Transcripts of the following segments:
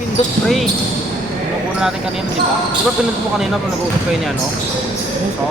Pindot pre. Pinukuha natin kanina, di ba? Di ba pinundot mo kanina kung nag-uusap kayo niya, no? So,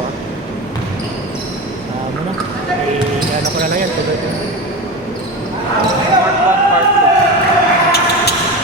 Ano na? Ano ko na lang yan. part 1, part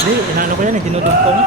Hindi, inano ko yan eh. Dinudugtong.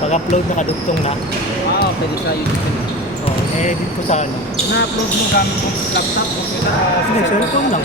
Pag-upload nakadugtong na. 2. Ah, pwede sa YouTube din. Oo, i-edit ko sa ano. Na-upload mo gamit mo laptop, computer, Hindi, cellphone lang.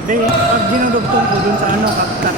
Hindi, pag dinudugtong ko dun sa ano, CapCut.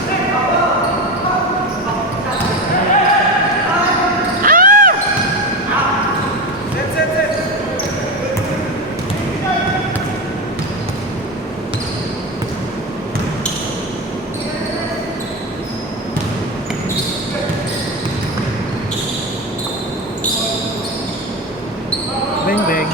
Beng beng.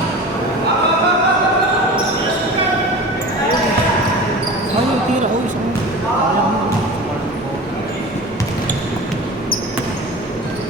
Ay, yung tira ko, isang alam mo.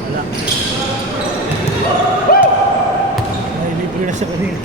Wala. Ay, libre na sa kanila.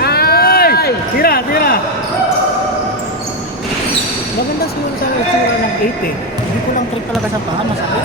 Ay! Tira, tira! Maganda siguro sana itsura ng 8 eh. Hindi ko lang trip talaga sa paa, masakit.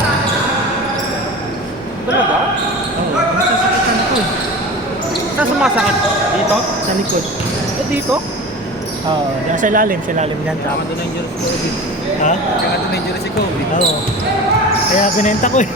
Talaga? Oo, masasakitan ako eh. Saan sumasakit? Dito? Sa likod. Eh, dito? Oo, sa ilalim yan. Kaya doon na injury si Kobe. Ha? Kaya doon na injury si Kobe. Oo. Kaya binenta ko eh.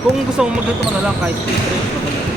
Kung gusto mo magluto ka na lang kahit straight.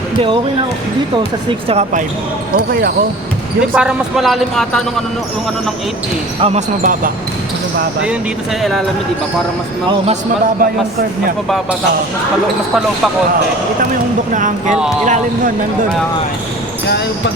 Hindi, okay na ako. Dito sa 6 tsaka 5, okay ako. Hindi, para mas malalim ata nung ano, yung ano ng 8 eh. Mas mababa. Mas mababa. Ayun dito sa ilalim niya, di ba? Para mas Mas mababa yung curve niya. Mas mababa, tapos Oo. mas paloob pa konti. Kita mo yung umbok na ankle, Oo. ilalim nun, nandun. Kaya nga eh. Kaya yung pag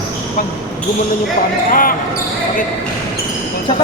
gumulo yung paano, sakit. Tsaka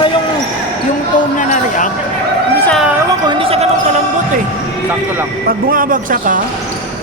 yung tone na na-react, hindi siya ganun kalambot eh. Sakto lang. Pag bumabagsak ka,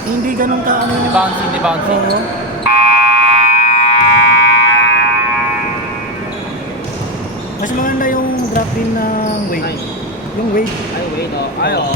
hindi ganun ka ano yung... Di bouncy. Oo. Mas maganda yung drop in ng weight. Ay, Yung weight, ay wait, oh. Ay, oh.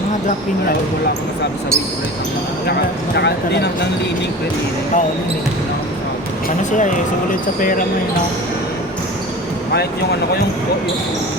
mga drop in niya. Ay, wala akong nasabi sa weight plate. Maganda Tsaka, di nang leaning, pre-leaning. Oo, yun eh. Ano siya eh, sulit sa pera mo eh, no? Kahit yung ano ko, yung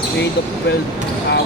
grade of 12,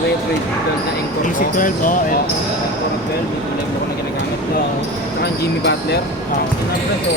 grade 12 na Anchor ko. Easy 12, oo. Anchor of 12, yung level ko na ginagamit. Oo. Tsaka yung Jimmy Butler. Oo. Sinabi ko,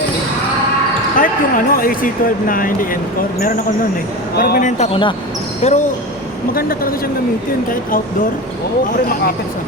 Kahit yung ano, AC12 na hindi Encore, meron ako nun eh. Pero Oo. binenta ko na. Pero maganda talaga siyang gamitin kahit outdoor. oo, pre, makapit sa.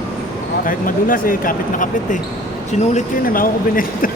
Kahit madulas eh, kapit na kapit eh. Sinulit ko yun eh, bago ko binenta.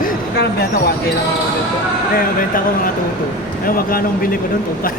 Ikaw ang benta, 1K lang ako dito. Eh, benta ko mga tuto. Eh, magkano ang bili ko doon? Tumpay.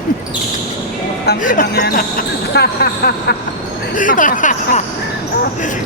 Tangin lang yan.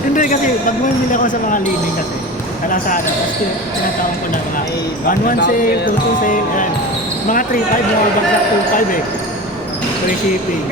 Hindi kasi, pag bumili ako sa mga lining kasi, sa Lazada, tapos tinatawag ko na mga Ay, 1-1 sale, 2-2 sale, yan. Mga 3-5, mga bagsak 2-5 eh. Free shipping.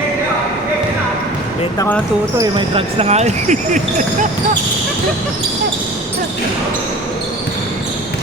Benta ko ng tuto eh, may drugs na nga eh.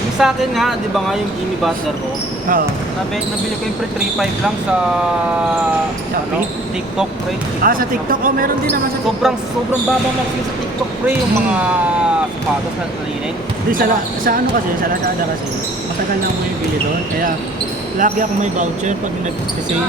Yung sa akin nga, di ba nga yung Jimmy Butler ko, Oo. nabili ko yung pre 3.5 lang sa ano, TikTok pre. Sa TikTok, meron din naman sa TikTok. Sobrang baba max yun sa TikTok pre, yung mga sapatos na linig. Di sa ano kasi, sa Lazada kasi, matagal na ako may bili doon. Kaya, lagi ako may voucher pag nag-sale.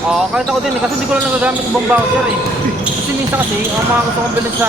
Oo, kahit ako din eh, kasi di ko lang nagagamit yung voucher eh. Kasi minsan kasi, ang mga gusto kong bilhin sa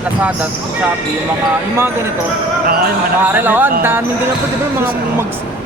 Lazada, Shopee, yung mga ganito. Yung mga Pare lang, ang daming ganyan po, di ba? Yung mga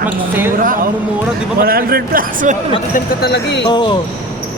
mag-sale, mumura, ang mumura, di ba? 100 plus. Matitim ka talaga eh. Oo.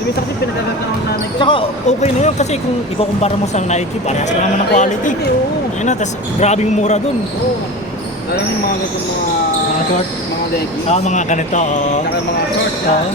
Minsan kasi pinagagat ng nanay ko. Tsaka, okay na yun kasi kung ikukumpara mo sa Nike, parehas lang naman ng quality. Oo. Ayun na, tas grabing mura dun. Oo. Lalo yung mga ganito Mga short. mga leggings. Mga ganito, oo. Saka yung mga shorts. Oo.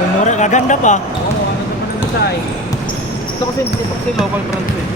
Mumura, gaganda pa. Oo, ano naman ang design. Ito kasi local brand eh.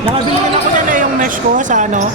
Nakabili na ako yan yung mesh ko sa ano.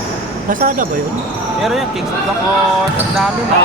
Lazada ba yun? Pero yan, Kings of the Court, ang dami na.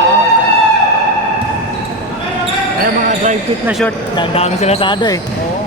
Ay, mga dry fit na short, dami sila sa Lazada eh. Oo.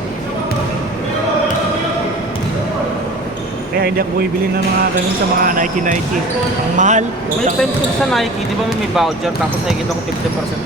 Kaya hindi ako bumibili ng mga ganun sa mga Nike. Ang mahal. May times ko sa Nike, di ba may voucher, tapos nakikita ko 50%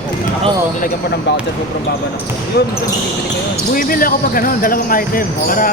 off. Tapos Oo. nilagyan pa ng voucher, sobrang baba na. Yun, minsan binibili ko yun. Bumibili ako pag ano, dalawang item para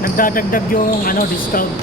nagdadagdag yung ano, discount.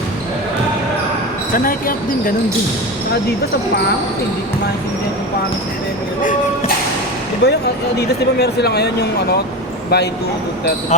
Sa Nike app din, ganun din. Saka dito sa pang, hindi ko maintindihan kung paano sistema yun. Diba yung Adidas, diba meron sila ngayon yung ano, buy 2 to 30%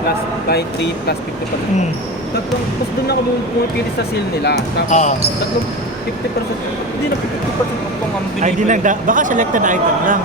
plus buy 3 plus 50%. Mm. Tatlong, tapos doon ako pumipili sa sale nila. Tapos tatlong 50%, hindi na 50% off kung ang Ay, di binibili. baka selected item lang.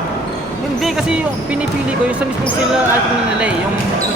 Hindi, kasi yung pinipili ko yung sa mismong sale na item nila eh. Yung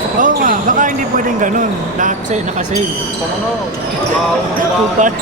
Oo nga, baka hindi pwedeng ganun. Lahat naka-sale. Kung ano, wow, wow. Coupon.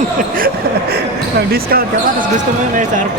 Nag-discount ka pa, tapos gusto mo yung SRP.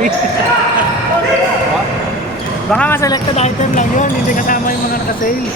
What? Baka nga selected item lang yun, hindi kasama yung mga naka-sale.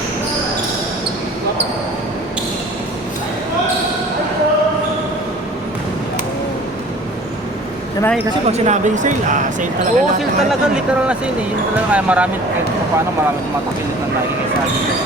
Sanayi kasi pag sinabing sale, sale talaga Oo, lahat sale ng talaga, item. literal na sale eh. Yun talaga, kaya marami, kahit paano marami matakilit ng lagi kay sa Adidas.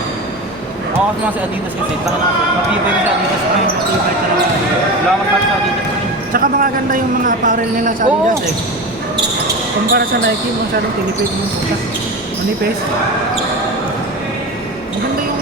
Ako kasi mga sa Adidas kasi, taka na kasi, matibay ko sa Adidas ko yun. Matibay talaga. Salamat sa Adidas ko yun. Tsaka mga ganda yung mga apparel nila sa Oo. Adidas eh. Kumpara sa Nike, masyadong tinipid mo. Manipis. Maganda yung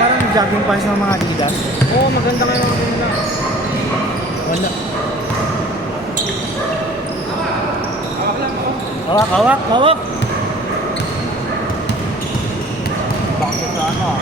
parang jogging pants ng mga Adidas. Oo, maganda nga yung mga nila. Wala. Hawak, hawak, hawak. Bakit sa ano ah.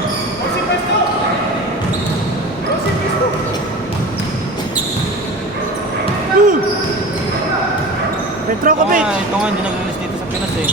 Petrokovic. Ito nga, hindi nag-release dito sa Pinas eh.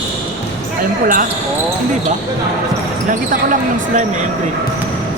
Alam ko lang. Oo. Hindi ba? Hindi nag-release sa Pinas. Nakita ko lang yung slime eh, yung green.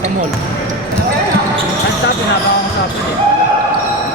Sa mall. At sa pinapakang ko sa atin eh.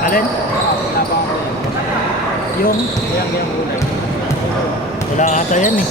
Alin? Pinapakang ko yun. Yung Kaya ganyan kulay. wala ata yan eh.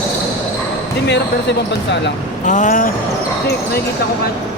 Hindi meron pero sa ibang bansa lang. Kasi nakikita ko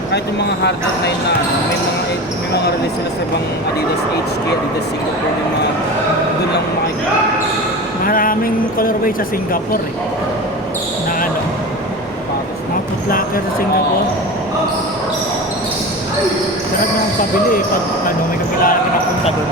kahit yung mga hard hat na yun na ano, may mga release sila sa ibang Adidas HK, Adidas Singapore, yung mga doon lang makikita. Maraming colorway sa Singapore eh. Na ano, Patos na. mga footlocker sa Singapore. Sarap na pabili eh pag ano, may kakilala ka napunta doon.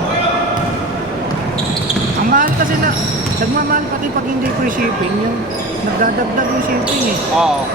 Ang mahal kasi na, nagmamahal pati pag hindi free shipping, yung nagdadagdag yung shipping eh. Oo.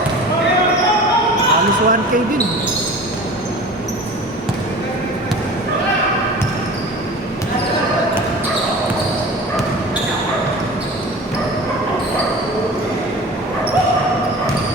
Halos 1K din.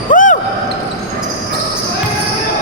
Woo!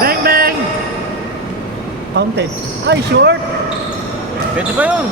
Bang bang! Counted. Ay, short! Pwede ba yun?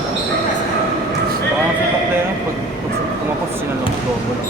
Parang sa iba player pag kumapos sinalong double.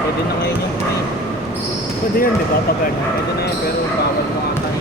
Pwede na ngayon yung free. Pwede yun, di ba? Pag ano. Pwede na yun pero bawal mga tayo.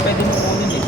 Pwede mo kunin eh.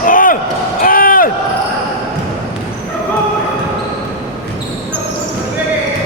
Oh! Oh!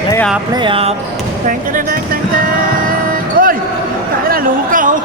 Play up, play up. Tang tang tang tang tang. Oy! Kaya na luka oh.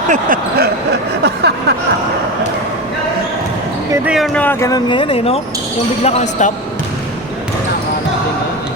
Pwede yun na ganun ngayon eh, no? Yung bigla kang stop. Nakakalap din yun eh.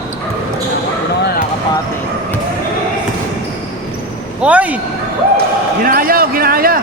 Puno ka na nakapate. Hoy! Ginaya, oh, ginaya.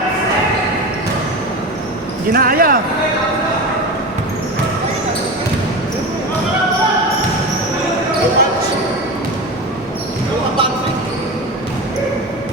Ginaya.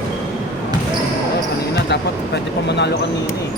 Oo, kanina dapat pwede pa manalo kanina eh.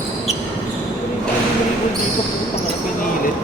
Dito, putang na pinilit.